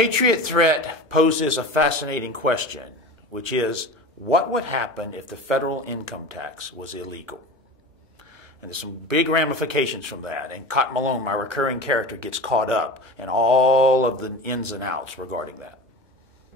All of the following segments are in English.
Patriot threat poses a fascinating question, which is, what would happen if the federal income tax was illegal? And there's some big ramifications from that. And Cotton Malone, my recurring character, gets caught up in all of the ins and outs regarding that.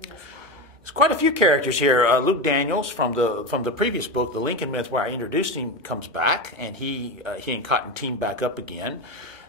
There's quite a few characters here. Luke Daniels from the previous book, The Lincoln Myth, where I introduced him, comes back, and he and Cotton team back up again.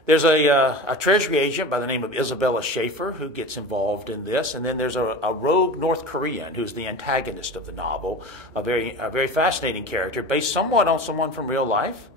There's a Treasury agent by the name of Isabella Schaefer who gets involved in this, and then there's a rogue North Korean who's the antagonist of the novel, a very fascinating character based somewhat on someone from real life.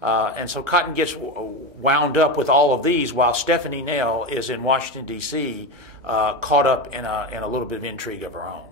And so Cotton gets wound up with all of these while Stephanie Nelle is in Washington, D.C., caught up in a little bit of intrigue of her own.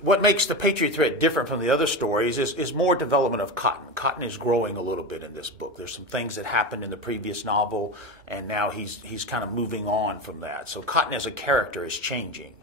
What makes the Patriot threat different from the other stories is more development of Cotton. Cotton is growing a little bit in this book. There's some things that happened in the previous novel, and now he's kind of moving on from that. So Cotton as a character is changing.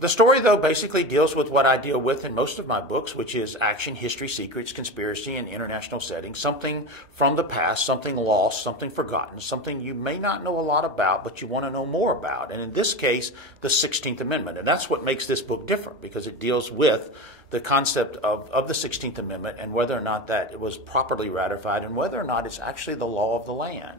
The story, though, basically deals with what I deal with in most of my books, which is action, history, secrets, conspiracy, and international settings. Something from the past, something lost, something forgotten, something you may not know a lot about, but you want to know more about. And in this case, the 16th Amendment. And that's what makes this book different, because it deals with the concept of the 16th Amendment and whether or not that it was properly ratified and whether or not it's actually the law of the land.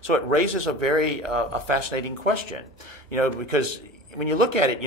So it raises a very fascinating question, because when you look at it,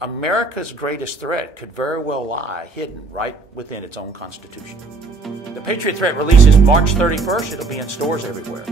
America's greatest threat could very well lie hidden right within its own Constitution. The Patriot Threat releases March 31st. It'll be in stores everywhere.